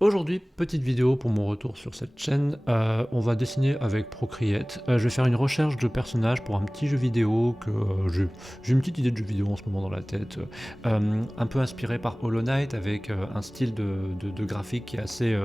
Aujourd'hui, petite vidéo pour mon retour sur cette chaîne. On va dessiner avec Procreate. Je vais faire une recherche de personnages pour un petit jeu vidéo que j'ai une petite idée de jeu vidéo en ce moment dans la tête. Un peu inspiré par Hollow Knight avec un style de graphique qui est assez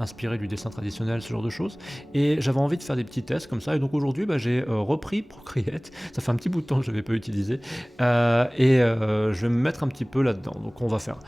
inspiré du dessin traditionnel, ce genre de choses. Et j'avais envie de faire des petits tests comme ça. Et donc aujourd'hui, j'ai repris Procreate. Ça fait un petit bout de temps que je ne l'avais pas utilisé. Je vais me mettre un petit peu là-dedans. Donc on va faire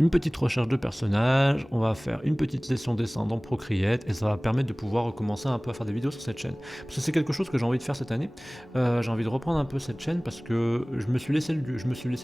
une petite recherche de personnages, on va faire une petite session dessin dans Procreate et ça va permettre de pouvoir recommencer un peu à faire des vidéos sur cette chaîne. Parce que c'est quelque chose que j'ai envie de faire cette année. J'ai envie de reprendre un peu cette chaîne parce que je me suis laissé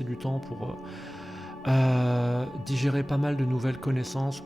du temps pour digérer pas mal de nouvelles connaissances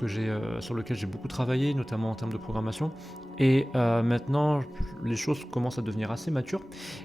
sur lesquelles j'ai beaucoup travaillé, notamment en termes de programmation. Et maintenant, les choses commencent à devenir assez matures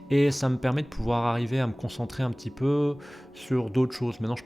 et ça me permet de pouvoir arriver à me concentrer un petit peu sur d'autres choses. Maintenant, je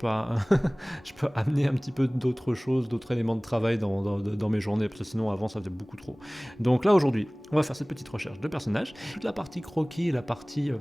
peux amener un petit peu d'autres choses, d'autres éléments de travail dans mes journées, parce que sinon, avant, ça faisait beaucoup trop. Donc là, aujourd'hui, on va faire cette petite recherche de personnages. Toute la partie croquis, la partie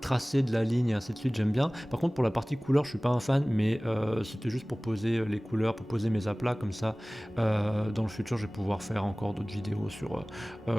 tracée de la ligne et ainsi de suite, j'aime bien. Par contre, pour la partie couleur, je suis pas un fan, mais c'était juste pour poser les couleurs, pour poser mes aplats, comme ça, dans le futur, je vais pouvoir faire encore d'autres vidéos sur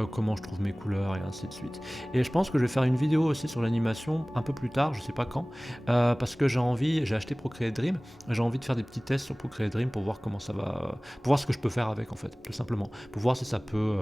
comment je trouve mes couleurs et ainsi de suite. Et je pense que je vais faire une vidéo aussi sur l'animation un peu plus tard, je sais pas quand, parce que j'ai acheté Procreate Dream, j'ai envie de faire des petits tests sur Procreate Dream pour voir comment ça va, pour voir ce que je peux faire avec en fait, tout simplement, pour voir si ça peut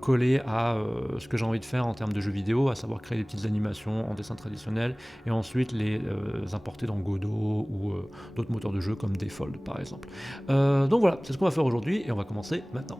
coller à ce que j'ai envie de faire en termes de jeux vidéo, à savoir créer des petites animations en dessin traditionnel et ensuite les importer dans Godot ou d'autres moteurs de jeu comme Default par exemple. Donc voilà, c'est ce qu'on va faire aujourd'hui et on va commencer maintenant.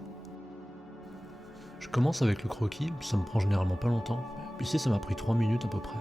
Je commence avec le croquis, ça me prend généralement pas longtemps. Ici, ça m'a pris 3 minutes à peu près.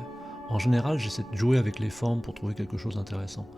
En général, j'essaie de jouer avec les formes pour trouver quelque chose d'intéressant.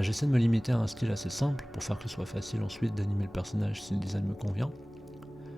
J'essaie de me limiter à un style assez simple pour faire que ce soit facile ensuite d'animer le personnage si le design me convient.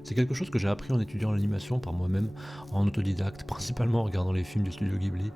C'est quelque chose que j'ai appris en étudiant l'animation par moi-même, en autodidacte, principalement en regardant les films du studio Ghibli.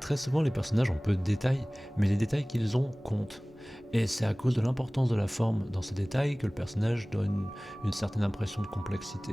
Très souvent, les personnages ont peu de détails, mais les détails qu'ils ont comptent. Et c'est à cause de l'importance de la forme dans ces détails que le personnage donne une certaine impression de complexité.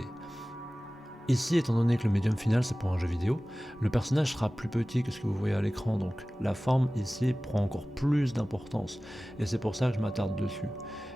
Ici, étant donné que le médium final c'est pour un jeu vidéo, le personnage sera plus petit que ce que vous voyez à l'écran, donc la forme ici prend encore plus d'importance, et c'est pour ça que je m'attarde dessus.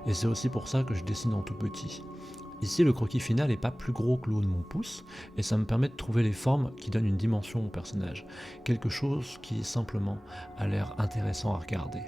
Et c'est aussi pour ça que je dessine en tout petit. Ici, le croquis final n'est pas plus gros que le haut de mon pouce, et ça me permet de trouver les formes qui donnent une dimension au personnage. Quelque chose qui, simplement, a l'air intéressant à regarder.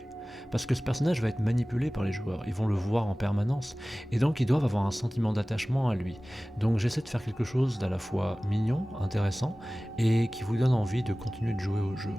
Parce que ce personnage va être manipulé par les joueurs, ils vont le voir en permanence, et donc ils doivent avoir un sentiment d'attachement à lui. Donc j'essaie de faire quelque chose d'à la fois mignon, intéressant, et qui vous donne envie de continuer de jouer au jeu.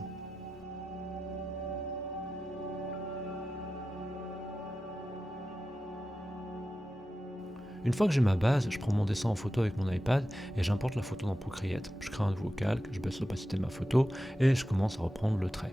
Une fois que j'ai ma base, je prends mon dessin en photo avec mon iPad et j'importe la photo dans Procreate. Je crée un nouveau calque, je baisse l'opacité de ma photo et je commence à reprendre le trait.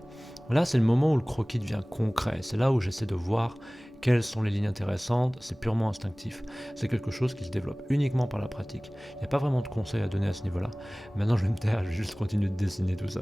Là, c'est le moment où le croquis devient concret. C'est là où j'essaie de voir quelles sont les lignes intéressantes. C'est purement instinctif. C'est quelque chose qui se développe uniquement par la pratique. Il n'y a pas vraiment de conseils à donner à ce niveau-là. Maintenant, je vais me taire, je vais juste continuer de dessiner tout ça.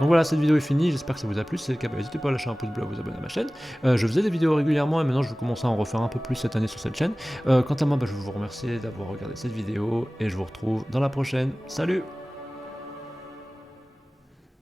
Donc voilà, cette vidéo est finie, j'espère que ça vous a plu, si c'est le cas, bah, n'hésitez pas à lâcher un pouce bleu, à vous abonner à ma chaîne. Je faisais des vidéos régulièrement et maintenant je vais commencer à en refaire un peu plus cette année sur cette chaîne. Quant à moi, bah, je veux vous remercier d'avoir regardé cette vidéo et je vous retrouve dans la prochaine. Salut!